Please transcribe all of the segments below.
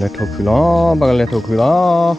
လက်ထုတ်ခူလားဘာကလက်ထုတ်ခူလား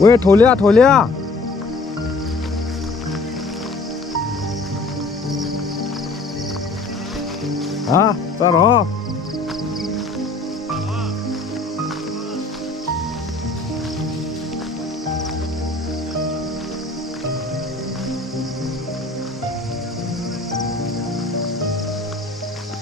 ဝဲထိုလျာဟာသရော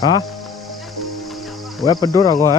ဟာဝဲပဒူရာကော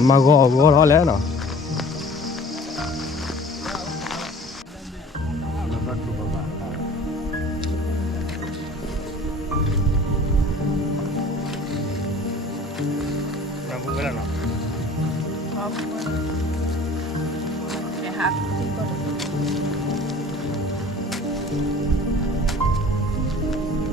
မမကောရောလဲနော်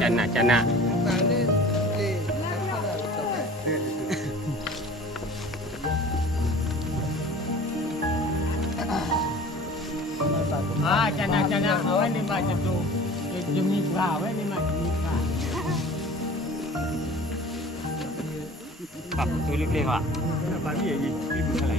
จันนะจันนะเอาไว้ในบ้านจะดูจะมีปลาไว้ในบ้านจะมีปลาปักตัวเล็กๆอ่ะปลาที่ใหญ่พี่บุญอะไร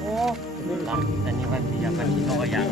โอ้ลำอันนี้วันที่ยังวันที่ต้องอย่าง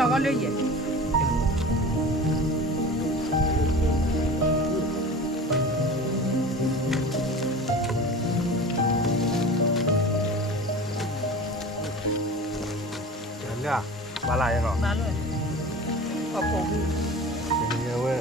เราก็เลยเหยียดเนี่ยปลาไหลเนาะมาเลยขอบคุณเยอะเว้ย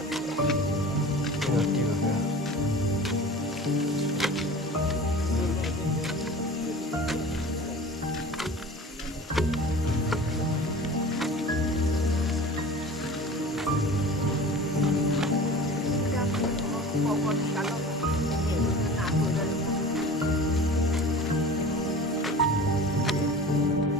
เยอะจริงเลย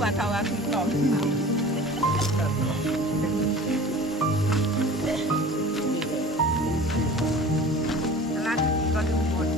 กว่าเขาว่าถึงต่อร้านนี้ก็ดูหมด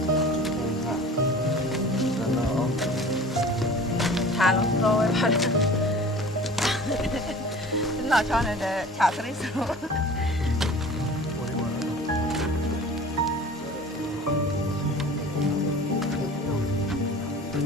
ชาลงโรยพันเราชอบในเด็กชาสลิดสู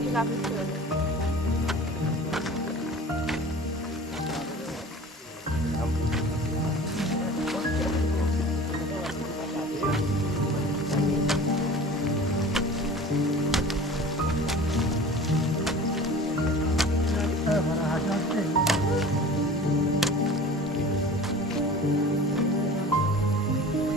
ที่รับไปเจอ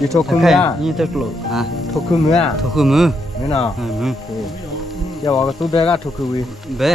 ยี่ทกขึ้นมือยี่ตะกลุฮะทกขึ้นมือทุกมือไม่เนาะอย่าบอกว่าตู้เบก็ทกขึ้นวีเบ้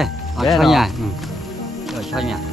ช่างใหญ่ช่างใหญ่